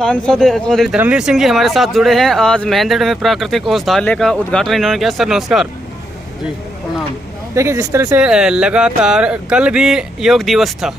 सांसद चौधरी धर्मवीर सिंह जी हमारे साथ जुड़े हैं। आज महेंद्रगढ़ में प्राकृतिक औषधालय का उद्घाटन इन्होंने किया। सर नमस्कार जी प्रणाम। देखिए, जिस तरह से लगातार कल भी योग दिवस था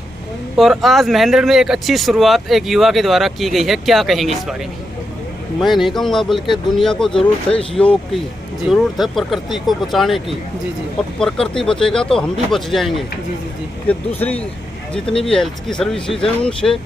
और आज महेंद्रगढ़ में एक अच्छी शुरुआत एक युवा के द्वारा की गई है, क्या कहेंगे इस बारे में? मैं नहीं कहूँगा, बल्कि दुनिया को ज़रूरत है इस योग की, ज़रूरत है प्रकृति को बचाने की। जी जी। और प्रकृति बचेगा तो हम भी बच जाएंगे। जी जी जी। कि दूसरी जितनी भी हेल्थ की सर्विसेज हैं उनसे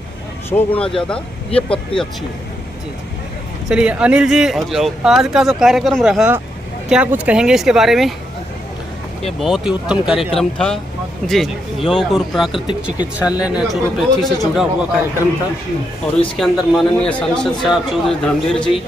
100 गुना ज़्यादा ये पत्ती अच्छी है। जी जी। चलिए अनिल जी, आज का जो कार्यक्रम रहा, क्या कुछ कहेंगे इसके बारे में? ये बहुत ही उत्तम कार्यक्रम था जी। योग और प्राकृतिक चिकित्सालय नेचुरोपैथी से जुड़ा हुआ कार्यक्रम था और इसके अंदर माननीय सांसद साहब चौधरी धर्मवीर जी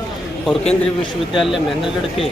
और केंद्रीय विश्वविद्यालय महेंद्रगढ़ के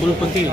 कुलपति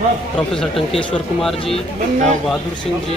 प्रोफेसर टंकेश्वर कुमार जी, राव बहादुर सिंह जी,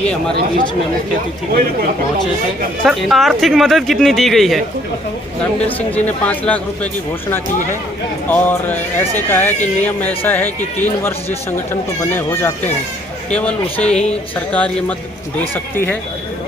ये हमारे बीच में मुख्य अतिथि के रूप में पहुँचे थे। सर, आर्थिक मदद कितनी दी गई है? धर्मवीर सिंह जी ने 5 लाख रुपए की घोषणा की है और ऐसे कहा है कि नियम ऐसा है कि 3 वर्ष जिस संगठन को बने हो जाते हैं केवल उसे ही सरकार ये मदद दे सकती है।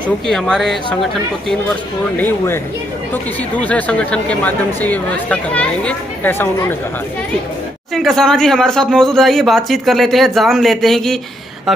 क्योंकि हमारे संगठन को 3 वर्ष पूर्ण नहीं हुए हैं तो किसी दूसरे संगठन के माध्यम से ये व्यवस्था करवाएंगे, ऐसा उन्होंने कहा है। सिंह कसाना जी हमारे साथ मौजूद है, ये बातचीत कर लेते हैं, जान लेते हैं कि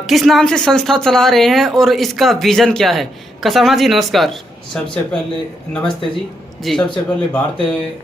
किस नाम से संस्था चला रहे हैं और इसका विजन क्या है। कसाना जी नमस्कार। सबसे पहले नमस्ते जी। सबसे पहले भारतीय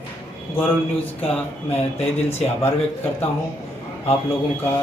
गौरव न्यूज़ का मैं तहे दिल से आभार व्यक्त करता हूं आप लोगों का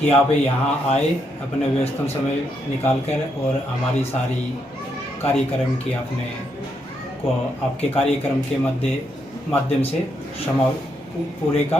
कि आप यहाँ आए अपने व्यस्तम समय निकालकर और हमारी सारी कार्यक्रम की आपके कार्यक्रम के माध्यम से पूरे का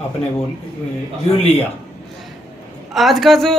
अपने वो व्यू लिया। आज का जो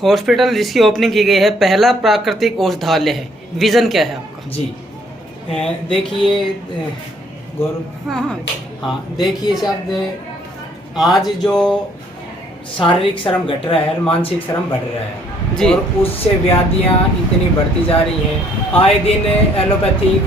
हॉस्पिटल जिसकी ओपनिंग की गई है, पहला प्राकृतिक औषधालय है, विजन क्या है आपका? जी देखिए गौरव, हाँ देखिए साहब, आज जो शारीरिक श्रम घट रहा है, मानसिक श्रम बढ़ रहा है जी। और उससे व्याधियाँ इतनी बढ़ती जा रही हैं, आए दिन एलोपैथिक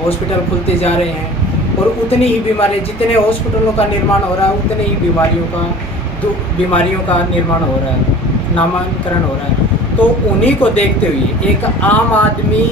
हॉस्पिटल खुलते जा रहे हैं और उतनी ही बीमारी, जितने हॉस्पिटलों का निर्माण हो रहा है उतने ही बीमारियों का निर्माण हो रहा है, नामांकन हो रहा है। तो उन्हीं को देखते हुए एक आम आदमी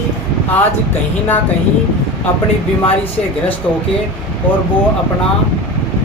आज कहीं ना कहीं अपनी बीमारी से ग्रस्त होके और वो अपना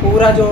पूरा जो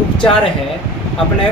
उपचार है, अपने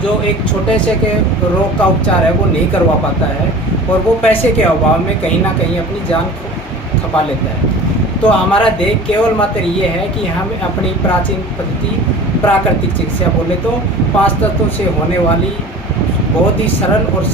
जो एक छोटे से के रोग का उपचार है वो नहीं करवा पाता है और वो पैसे के अभाव में कहीं ना कहीं अपनी जान खपा लेता है। तो हमारा देख केवल मात्र ये है कि हम अपनी प्राचीन पद्धति प्राकृतिक चिकित्सा बोले तो 5 तत्वों से होने वाली बहुत ही सरल और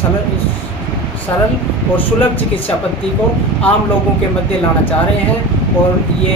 सुलभ चिकित्सा पद्धति को आम लोगों के मध्य लाना चाह रहे हैं और ये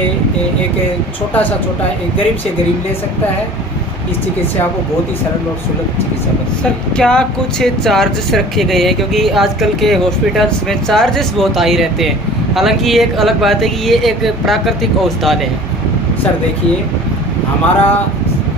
एक छोटा एक गरीब से गरीब ले सकता है इस चिकित्सा को, बहुत ही सरल और सुलभ चिकित्सा पद्धति। सर, क्या कुछ चार्जेस रखे गए हैं? क्योंकि आजकल के हॉस्पिटल्स में चार्जेस बहुत हाई रहते हैं, हालांकि ये एक अलग बात है कि ये एक प्राकृतिक औषधालय है। सर देखिए, हमारा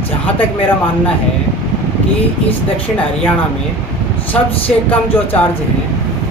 जहाँ तक मेरा मानना है कि इस दक्षिण हरियाणा में सबसे कम जो चार्ज हैं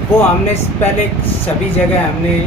वो हमने पहले सभी जगह हमने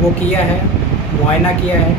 वो किया है, मुआयना किया है,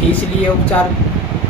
फीस लिए उपचार,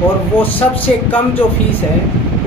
और वो सबसे कम जो फीस है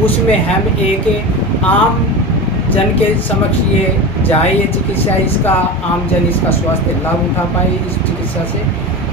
उसमें हम एक आम जन के समक्ष ये जाए, ये चिकित्सा, इसका आम जन इसका स्वास्थ्य लाभ उठा पाए इस चिकित्सा से,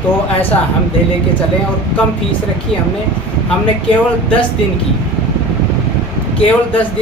तो ऐसा हम दे लेके चले और कम फीस रखी हमने केवल 10 दिन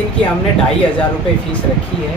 की हमने 2500 रुपये फीस रखी है,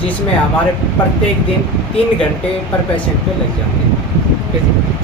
जिसमें हमारे प्रत्येक दिन 3 घंटे पर पेशेंट पे लग जाते हैं।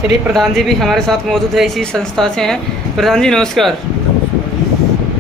चलिए, प्रधान जी भी हमारे साथ मौजूद है, इसी संस्था से हैं। प्रधान जी नमस्कार।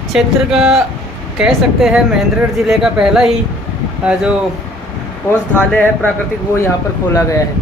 क्षेत्र का कह सकते हैं महेंद्रगढ़ जिले का पहला ही जो औषधालय है प्राकृतिक वो यहाँ पर खोला गया है।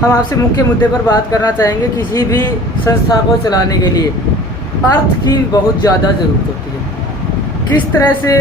हम आपसे मुख्य मुद्दे पर बात करना चाहेंगे। किसी भी संस्था को चलाने के लिए अर्थ की बहुत ज़्यादा ज़रूरत होती है। किस तरह से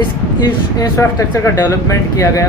इस इंफ्रास्ट्रक्चर का डेवलपमेंट किया गया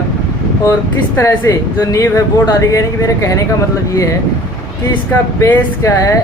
और किस तरह से जो नींव है वो डाली गई? यानी कि मेरे कहने का मतलब ये है कि इसका बेस क्या है,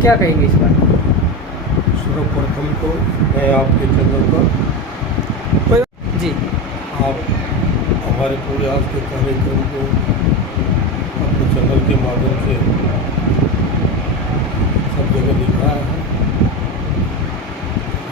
क्या कहेंगे इस बार? सर्वप्रथम तो मैं आपके चैनल पर जी, आप हमारे पूरे आज के कार्यक्रम को अपने चैनल के माध्यम से सब जगह दिखा है।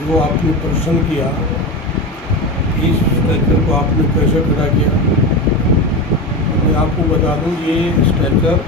जो आपने प्रश्न किया, इस कार्यक्रम को आपने कैसे खड़ा किया, मैं आपको बता दूं, ये स्ट्रेचर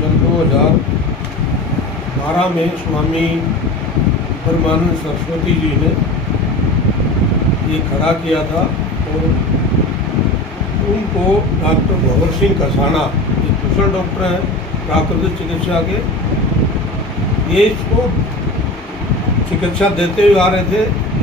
सन 2012 में स्वामी परमानंद सरस्वती जी ने ये खड़ा किया था और उनको डॉक्टर भंवर सिंह कसाना, एक कुशल डॉक्टर हैं प्राकृतिक चिकित्सा के, ये इसको चिकित्सा देते हुए आ रहे थे।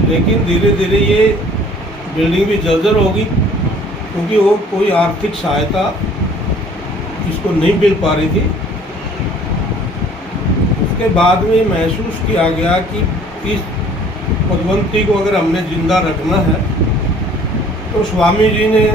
लेकिन धीरे धीरे ये बिल्डिंग भी जर्जर होगी क्योंकि वो कोई आर्थिक सहायता इसको नहीं मिल पा रही थी। उसके बाद में महसूस किया गया कि इस पदवंती को अगर हमने जिंदा रखना है तो स्वामी जी ने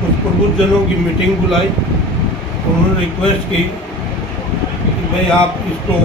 कुछ प्रबुद्धजनों की मीटिंग बुलाई। उन्होंने रिक्वेस्ट की कि भाई आप इसको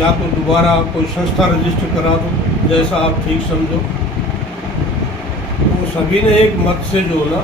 या तो दोबारा कोई संस्था रजिस्टर करा दो, जैसा आप ठीक समझो। तो सभी ने एक मत से जो ना,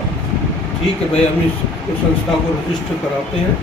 ठीक है भाई हम इस संस्था को रजिस्टर कराते हैं।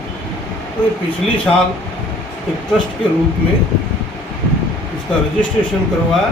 तो ये पिछली साल एक ट्रस्ट के रूप में इसका रजिस्ट्रेशन करवाया।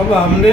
अब हमने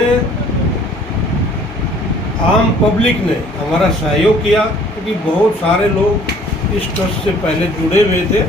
आम पब्लिक ने हमारा सहयोग किया क्योंकि बहुत सारे लोग इस ट्रस्ट से पहले जुड़े हुए थे।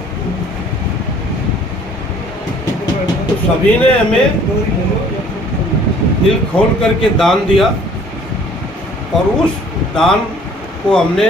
तो सभी ने हमें दिल खोल करके दान दिया और उस दान को हमने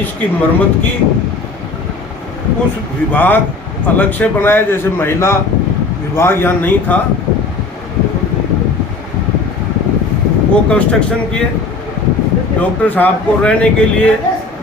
इसकी मरम्मत की। कुछ विभाग अलग से बनाया, जैसे महिला विभाग यहाँ नहीं था वो कंस्ट्रक्शन किए। डॉक्टर साहब को रहने के लिए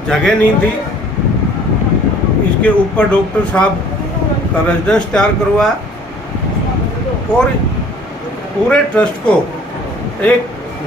जगह नहीं थी, इसके ऊपर डॉक्टर साहब का रेजिडेंस तैयार करवाया और पूरे ट्रस्ट को एक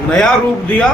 नया रूप दिया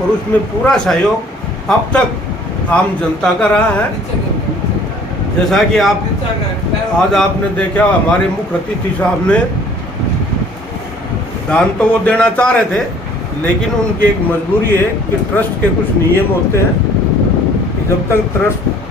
और उसमें पूरा सहयोग अब तक आम जनता का रहा है। जैसा कि आज आपने देखा, हमारे मुख्य अतिथि साहब ने दान तो वो देना चाह रहे थे, लेकिन उनकी एक मजबूरी है कि ट्रस्ट के कुछ नियम होते हैं कि जब तक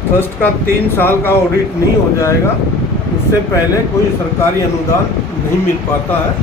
ट्रस्ट का 3 साल का ऑडिट नहीं हो जाएगा उससे पहले कोई सरकारी अनुदान नहीं मिल पाता है।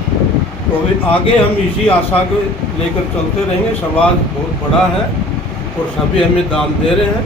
तो अभी आगे हम इसी आशा को लेकर चलते रहेंगे। समाज बहुत बड़ा है और सभी हमें दान दे रहे हैं।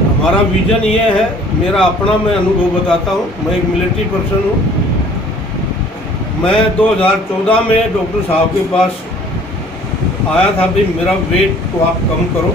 हमारा विजन ये है, मेरा अपना मैं अनुभव बताता हूँ। मैं एक मिलिट्री पर्सन हूँ। मैं 2014 में डॉक्टर साहब के पास आया था, भाई मेरा वेट को आप कम करो।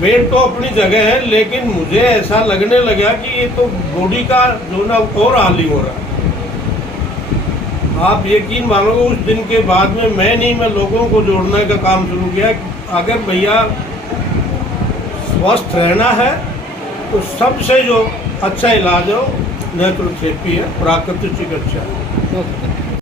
वेट तो अपनी जगह है, लेकिन मुझे ऐसा लगने लगा कि ये तो बॉडी का जो ना और हाली हो रहा है। आप यकीन मानोगे, उस दिन के बाद में मैं लोगों को जोड़ने का काम शुरू किया। अगर भैया स्वस्थ रहना है तो सबसे जो अच्छा इलाज हो नेचुरोपैथी है, प्राकृतिक चिकित्सा है।